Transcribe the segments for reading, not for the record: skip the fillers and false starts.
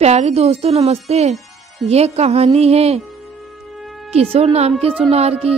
प्यारे दोस्तों नमस्ते। ये कहानी है किशोर नाम के सुनार की।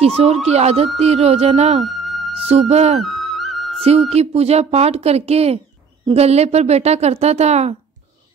किशोर की आदत थी रोजाना सुबह शिव की पूजा पाठ करके गले पर बैठा करता था।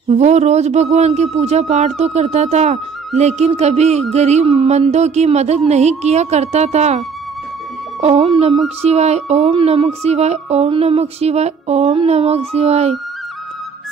वो रोज भगवान की पूजा पाठ तो करता था, लेकिन कभी गरीब मंदों की मदद नहीं किया करता था। ओम नमः शिवाय, ओम नमः शिवाय, ओम नमः शिवाय, ओम नमः शिवाय।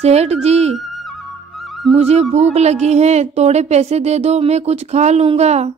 सेठ जी, मुझे भूख लगी है, थोड़े पैसे दे दो, मैं कुछ खा लूंगा।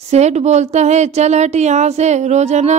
सेठ बोलता है, चल हट यहाँ से, रोजाना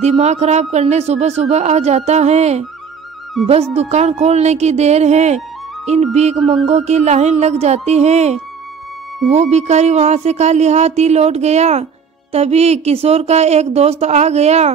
दिमाग खराब करने सुबह सुबह आ जाता है। बस दुकान खोलने की देर है, इन भीख मंगों की लाइन लग जाती है। वो भिखारी वहां से खाली हाथ ही लौट गया। तभी किशोर का एक दोस्त आ गया।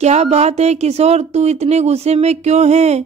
क्या बात है किशोर, तू इतने गुस्से में क्यों है?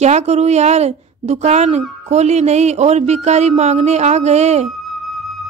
क्या करूं यार, दुकान खोली नहीं और भिखारी मांगने आ गए।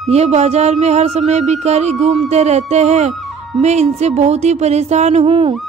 ये बाजार में हर समय भिखारी घूमते रहते हैं, मैं इनसे बहुत ही परेशान हूँ।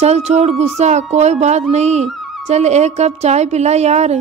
चल छोड़ गुस्सा, कोई बात नहीं, चल एक कप चाय पिला यार।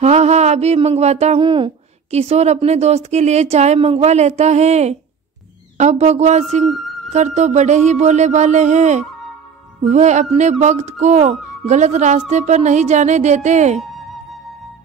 हाँ हाँ, अभी मंगवाता हूँ। किशोर अपने दोस्त के लिए चाय मंगवा लेता है। अब भगवान सिंह कर तो बड़े ही भोले भाले हैं, वह अपने भक्त को गलत रास्ते पर नहीं जाने देते।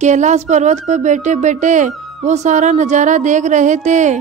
कैलाश पर्वत पर बैठे बैठे वो सारा नजारा देख रहे थे।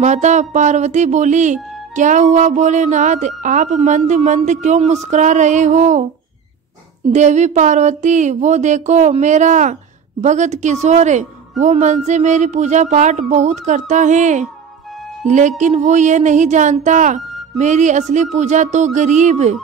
माता पार्वती बोली, क्या हुआ भोलेनाथ, आप मंद मंद क्यों मुस्कुरा रहे हो? देवी पार्वती, वो देखो मेरा भगत किशोर, वो मन से मेरी पूजा पाठ बहुत करता है, लेकिन वो ये नहीं जानता मेरी असली पूजा तो गरीब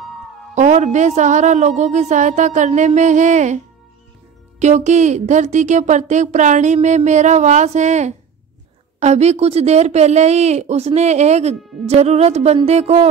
और बेसहारा लोगों की सहायता करने में है, क्योंकि धरती के प्रत्येक प्राणी में मेरा वास है। अभी कुछ देर पहले ही उसने एक जरूरत बंदे को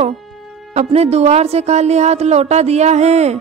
अपने द्वार से खाली हाथ लौटा दिया है।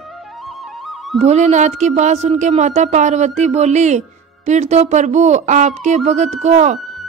भोलेनाथ की बात सुन के माता पार्वती बोली, फिर तो प्रभु आपके भगत को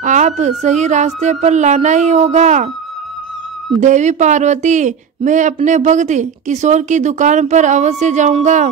आप सही रास्ते पर लाना ही होगा। देवी पार्वती, मैं अपने भक्त किशोर की दुकान पर अवश्य जाऊंगा,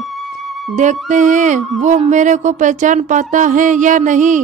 देखते हैं वो मेरे को पहचान पाता है या नहीं।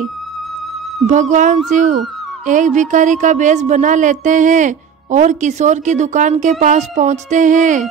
भगवान शिव एक भिखारी का वेश बना लेते हैं और किशोर की दुकान के पास पहुंचते हैं।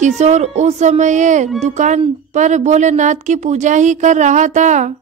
किशोर उस समय दुकान पर भोलेनाथ की पूजा ही कर रहा था।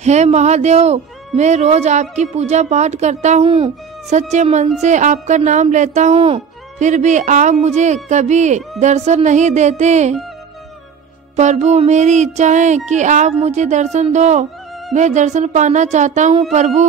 हे महादेव, मैं रोज आपकी पूजा पाठ करता हूँ, सच्चे मन से आपका नाम लेता हूँ, फिर भी आप मुझे कभी दर्शन नहीं देते। प्रभु मेरी इच्छा है कि आप मुझे दर्शन दो, मैं दर्शन पाना चाहता हूँ प्रभु।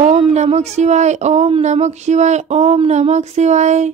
ओम नमः शिवाय, ओम नमः शिवाय, ओम नमः शिवाय।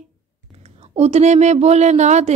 उतने में भोलेनाथ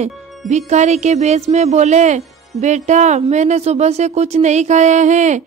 भिखारी के वेश में बोले, बेटा मैंने सुबह से कुछ नहीं खाया है,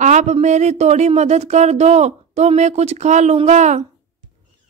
आप मेरी थोड़ी मदद कर दो तो मैं कुछ खा लूंगा।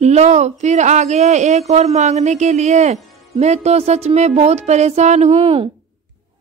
लो, फिर आ गया एक और मांगने के लिए, मैं तो सच में बहुत परेशान हूँ।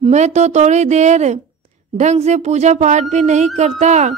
मैं तो थोड़ी देर ढंग से पूजा पाठ भी नहीं करता,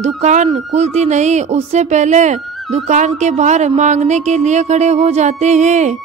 दुकान खुलती नहीं उससे पहले दुकान के बाहर मांगने के लिए खड़े हो जाते हैं।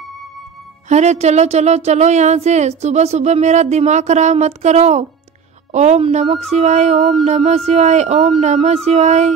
अरे चलो चलो चलो यहाँ से, सुबह सुबह मेरा दिमाग खराब मत करो। ओम नमः शिवाय, ओम नमः शिवाय, ओम नमः शिवाय।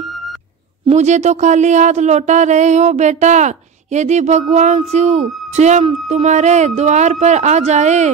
मुझे तो खाली हाथ लौटा रहे हो बेटा, यदि भगवान शिव स्वयं तुम्हारे द्वार पर आ जाए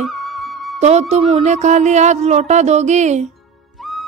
तो तुम उन्हें खाली हाथ लौटा दोगे?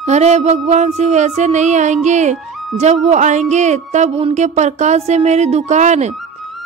अरे भगवान शिव ऐसे नहीं आएंगे, जब वो आएंगे तब उनके प्रकाश से मेरी दुकान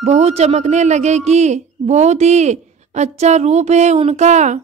बहुत चमकने लगेगी। बहुत ही अच्छा रूप है उनका,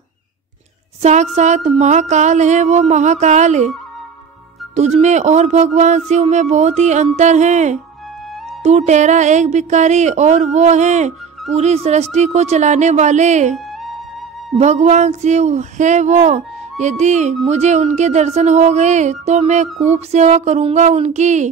साक्षात महाकाल है वो, महाकाल। तुझमें और भगवान शिव में बहुत ही अंतर है। तू तेरा एक भिखारी और वो है पूरी सृष्टि को चलाने वाले। भगवान शिव है वो, यदि मुझे उनके दर्शन हो गए तो मैं खूब सेवा करूंगा उनकी।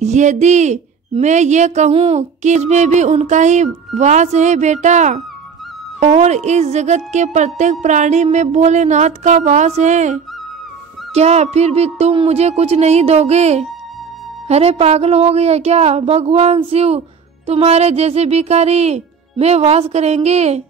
यदि मैं ये कहूँ कि इसमें भी उनका ही वास है बेटा, और इस जगत के प्रत्येक प्राणी में भोलेनाथ का वास है, क्या फिर भी तुम मुझे कुछ नहीं दोगे? अरे पागल हो गया क्या? भगवान शिव तुम्हारे जैसे भिखारी में वास करेंगे?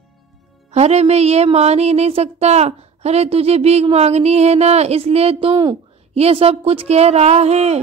अरे मैं ये मान ही नहीं सकता, अरे तुझे भीख मांगनी है ना, इसलिए तू ये सब कुछ कह रहा है।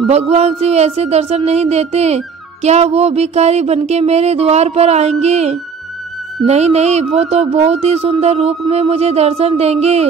भगवान शिव ऐसे दर्शन नहीं देते। क्या वो भिखारी बनके मेरे द्वार पर आएंगे? नहीं नहीं, वो तो बहुत ही सुंदर रूप में मुझे दर्शन देंगे।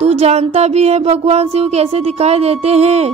तू जानता भी है भगवान शिव कैसे दिखाई देते हैं।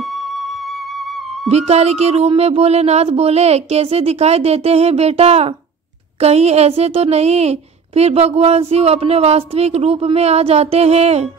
भिखारी के रूप में भोलेनाथ बोले, कैसे दिखाई देते हैं बेटा? कहीं ऐसे तो नहीं? फिर भगवान शिव अपने वास्तविक रूप में आ जाते हैं।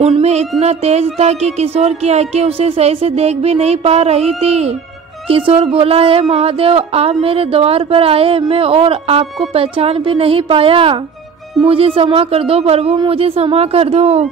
उनमें इतना तेज था कि किशोर की आंखें उसे सही से देख भी नहीं पा रही थी। किशोर बोला, है महादेव, आप मेरे द्वार पर आए, मैं और आपको पहचान भी नहीं पाया। मुझे क्षमा कर दो प्रभु, मुझे क्षमा कर दो।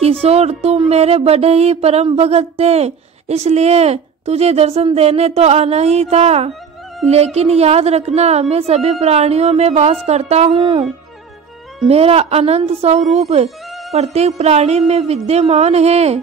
किशोर, तुम मेरे बड़े ही परम भगत थे, इसलिए तुझे दर्शन देने तो आना ही था। लेकिन याद रखना, मैं सभी प्राणियों में वास करता हूँ। मेरा अनंत स्वरूप प्रत्येक प्राणी में विद्यमान है,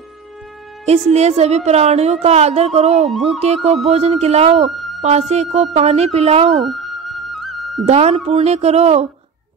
इसलिए सभी प्राणियों का आदर करो। भूखे को भोजन खिलाओ, प्यासे को पानी पिलाओ, दान पुण्य करो,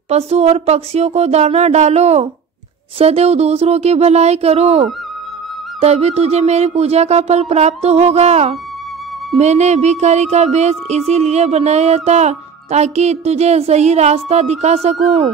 पशु और पक्षियों को दाना डालो, सदैव दूसरों की भलाई करो, तभी तुझे मेरी पूजा का फल प्राप्त होगा। मैंने भिखारी का वेश इसीलिए बनाया था ताकि तुझे सही रास्ता दिखा सकूं।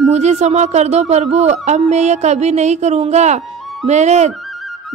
मुझे क्षमा कर दो प्रभु, अब मैं यह कभी नहीं करूँगा। मेरे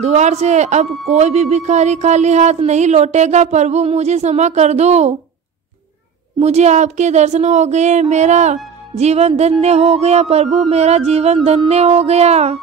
द्वार से अब कोई भी भिखारी खाली हाथ नहीं लौटेगा। प्रभु, मुझे क्षमा कर दो। मुझे आपके दर्शन हो गए, मेरा जीवन धन्य हो गया प्रभु, मेरा जीवन धन्य हो गया।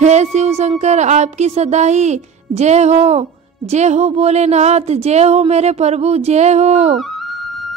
हे शिव शंकर, आपकी सदा ही जय हो। जय हो भोलेनाथ, जय हो मेरे प्रभु, जय हो।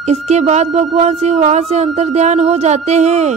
इसके बाद भगवान शिव वहां से अंतर्ध्यान हो जाते हैं।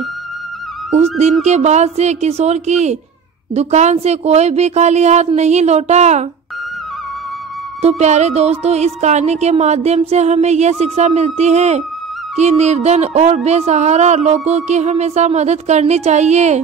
उस दिन के बाद से किशोर की दुकान से कोई भी खाली हाथ नहीं लौटा। तो प्यारे दोस्तों, इस कहानी के माध्यम से हमें यह शिक्षा मिलती है कि निर्धन और बेसहारा लोगों की हमेशा मदद करनी चाहिए।